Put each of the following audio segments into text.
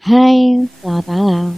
Hai, selamat malam.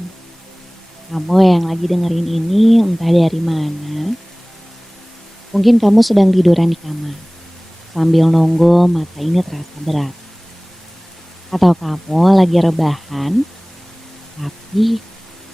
Kamu yang lagi dengerin ini entah dari mana, mungkin kamu sedang tiduran di kamar, sambil nunggu mata ini terasa berat. Atau kamu lagi rebahan, tapi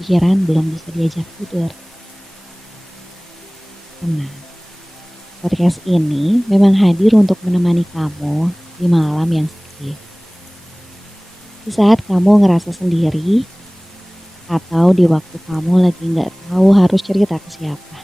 pikiran belum bisa diajak tidur. Tenang, podcast ini memang hadir untuk menemani kamu di malam yang sepi. Di saat kamu ngerasa sendiri, atau di waktu kamu lagi nggak tahu harus cerita ke siapa.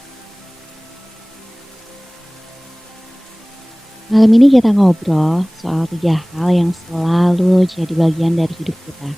Malam ini kita ngobrol soal 3 hal yang selalu jadi bagian dari hidup kita.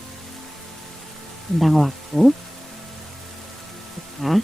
Tentang waktu, suka,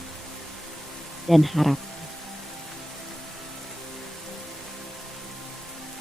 dan harap.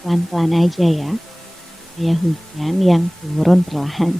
Pelan-pelan aja ya, kayak hujan yang turun perlahan.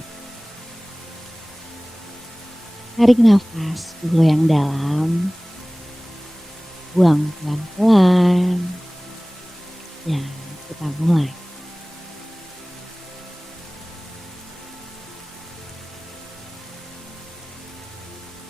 Tarik nafas dulu yang dalam, buang pelan-pelan, dan kita mulai.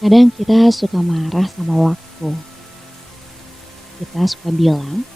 Kadang kita suka marah sama waktu. Kita suka bilang,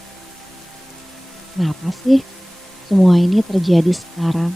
kenapa sih semua ini terjadi sekarang?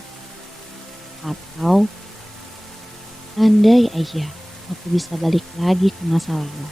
Atau andai aja aku bisa balik lagi ke masa lalu.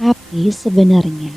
Tapi sebenarnya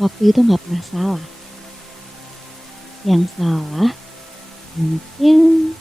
waktu itu gak pernah salah. Yang salah mungkin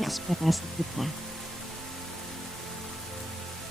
ekspektasi kita.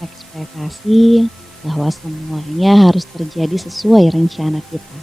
Ekspektasi bahwa semuanya harus terjadi sesuai rencana kita.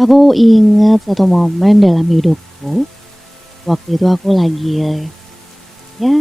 Aku ingat satu momen dalam hidupku. Waktu itu aku lagi ya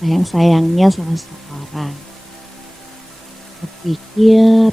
sayang-sayangnya sama seseorang. Aku pikir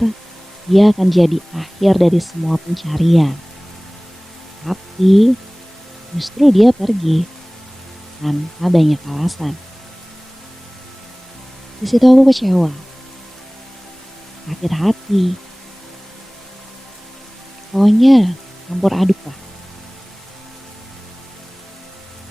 dia akan jadi akhir dari semua pencarian. Tapi justru dia pergi tanpa banyak alasan. Di situ aku kecewa, sakit hati. Pokoknya campur aduk lah.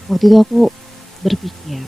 Waktu itu aku berpikir,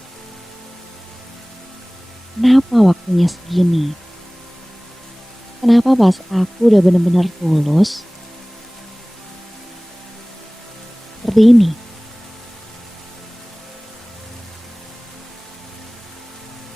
kenapa waktunya segini? Kenapa pas aku udah benar-benar tulus seperti ini?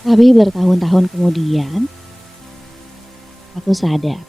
Tapi bertahun-tahun kemudian, aku sadar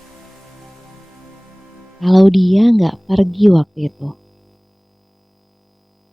kalau dia nggak pergi waktu itu,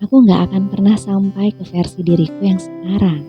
aku nggak akan pernah sampai ke versi diriku yang sekarang.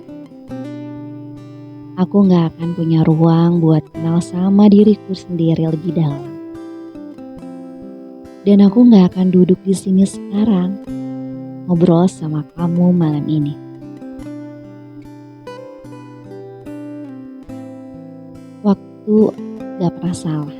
Aku nggak akan punya ruang buat kenal sama diriku sendiri lebih dalam. Dan aku nggak akan duduk di sini sekarang ngobrol sama kamu malam ini. Waktu gak pernah salah.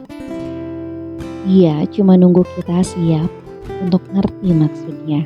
Dia cuma nunggu kita siap untuk ngerti maksudnya.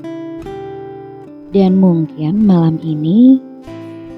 Dan mungkin malam ini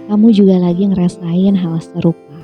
kamu juga lagi ngerasain hal serupa.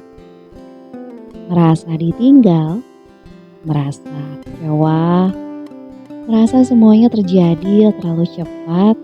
Merasa ditinggal, merasa kecewa, merasa semuanya terjadi terlalu cepat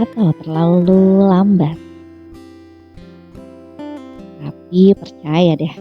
atau terlalu lambat. Tapi percaya deh,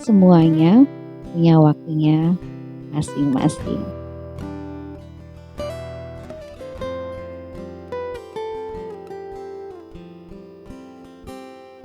semuanya punya waktunya masing-masing.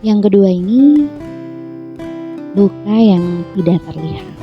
Yang kedua ini luka yang tidak terlihat.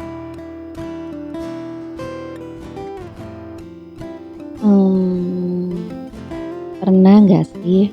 Pernah gak sih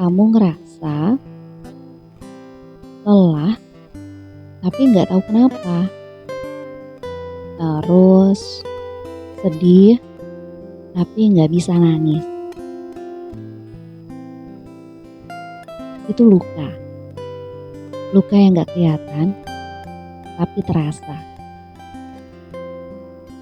kamu ngerasa lelah tapi gak tahu kenapa? Terus sedih tapi gak bisa nangis. Itu luka. Luka yang gak kelihatan tapi terasa.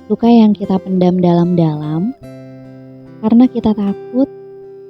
Luka yang kita pendam dalam-dalam karena kita takut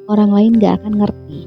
orang lain gak akan ngerti.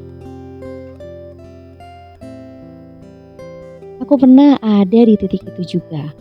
Aku pernah ada di titik itu juga.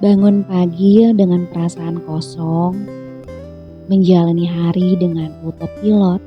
Bangun pagi dengan perasaan kosong, menjalani hari dengan autopilot,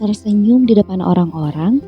tersenyum di depan orang-orang,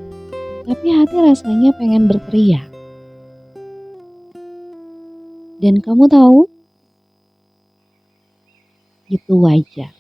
tapi hati rasanya pengen berteriak. Dan kamu tahu, itu wajar.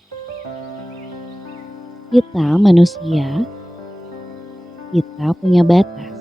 Kita manusia, kita punya batas.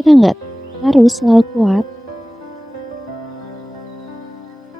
Kita nggak harus selalu kuat.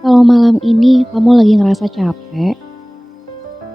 Kalau malam ini kamu lagi ngerasa capek,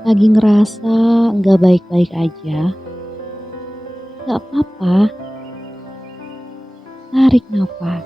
lagi ngerasa nggak baik-baik aja, nggak apa-apa. Tarik nafas,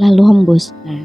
lalu hembuskan.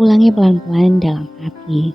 Ulangi pelan-pelan dalam hati.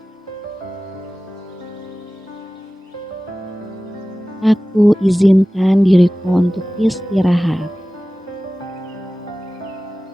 Aku izinkan diriku untuk istirahat.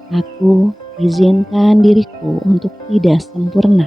Aku izinkan diriku untuk tidak sempurna.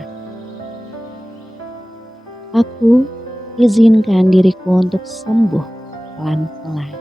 Aku izinkan diriku untuk sembuh pelan-pelan.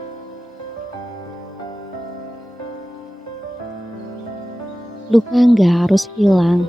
Luka nggak harus hilang.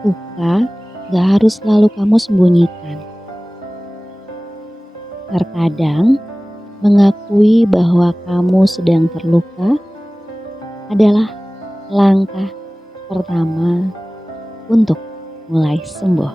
Luka nggak harus selalu kamu sembunyikan. Terkadang, mengakui bahwa kamu sedang terluka adalah langkah pertama untuk mulai sembuh.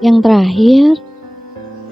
Yang terakhir,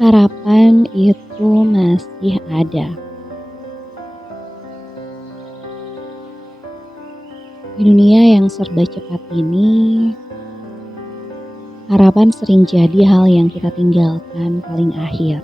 harapan itu masih ada. Di dunia yang serba cepat ini, harapan sering jadi hal yang kita tinggalkan paling akhir.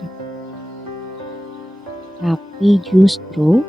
Tapi justru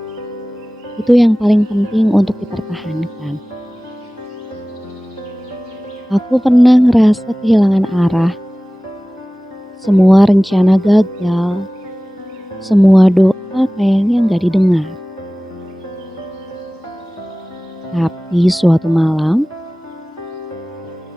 itu yang paling penting untuk dipertahankan. Aku pernah ngerasa kehilangan arah. Semua rencana gagal. Semua doa kayaknya nggak didengar. Tapi suatu malam,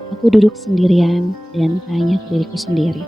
aku duduk sendirian dan tanya ke diriku sendiri.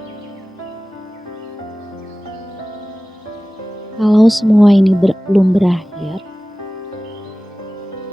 Kalau semua ini belum berakhir,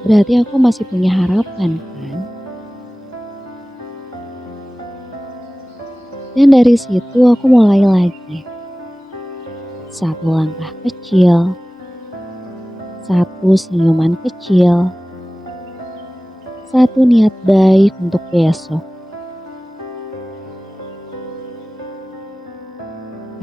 berarti aku masih punya harapan kan? Dan dari situ aku mulai lagi. Satu langkah kecil, satu senyuman kecil, satu niat baik untuk besok.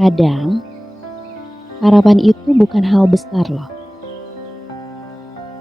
Kadang, harapan itu bukan hal besar loh.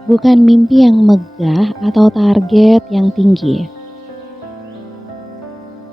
Bukan mimpi yang megah atau target yang tinggi.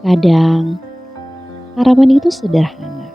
Kadang, harapan itu sederhana.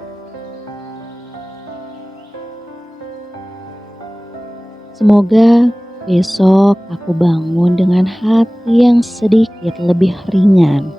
Semoga besok aku bangun dengan hati yang sedikit lebih ringan.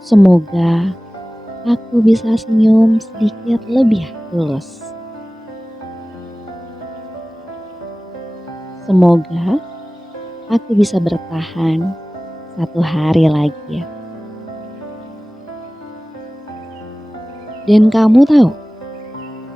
Semoga aku bisa senyum sedikit lebih tulus. Semoga aku bisa bertahan satu hari lagi. Dan kamu tahu,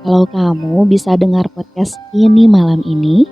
kalau kamu bisa dengar podcast ini malam ini,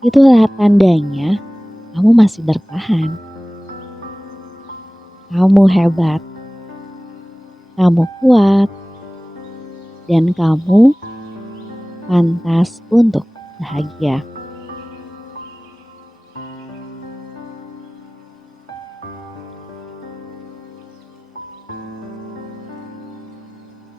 itu tandanya kamu masih bertahan. Kamu hebat, kamu kuat, dan kamu pantas untuk bahagia.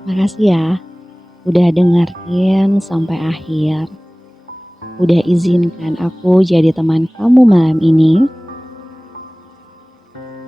Makasih ya, udah dengerin sampai akhir. Udah izinkan aku jadi teman kamu malam ini.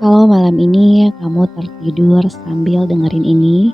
Kalau malam ini kamu tertidur sambil dengerin ini,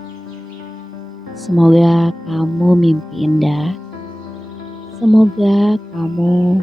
semoga kamu mimpi indah. Semoga kamu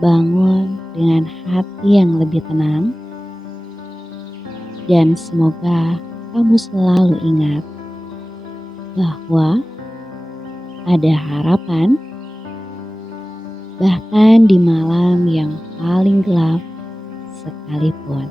bangun dengan hati yang lebih tenang. Dan semoga kamu selalu ingat bahwa ada harapan, bahkan di malam yang paling gelap sekalipun.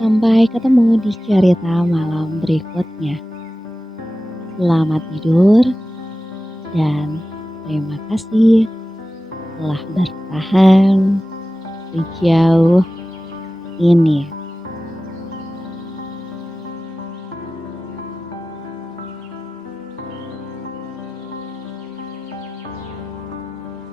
Sampai ketemu di cerita malam berikutnya. Selamat tidur dan terima kasih telah bertahan sejauh ini.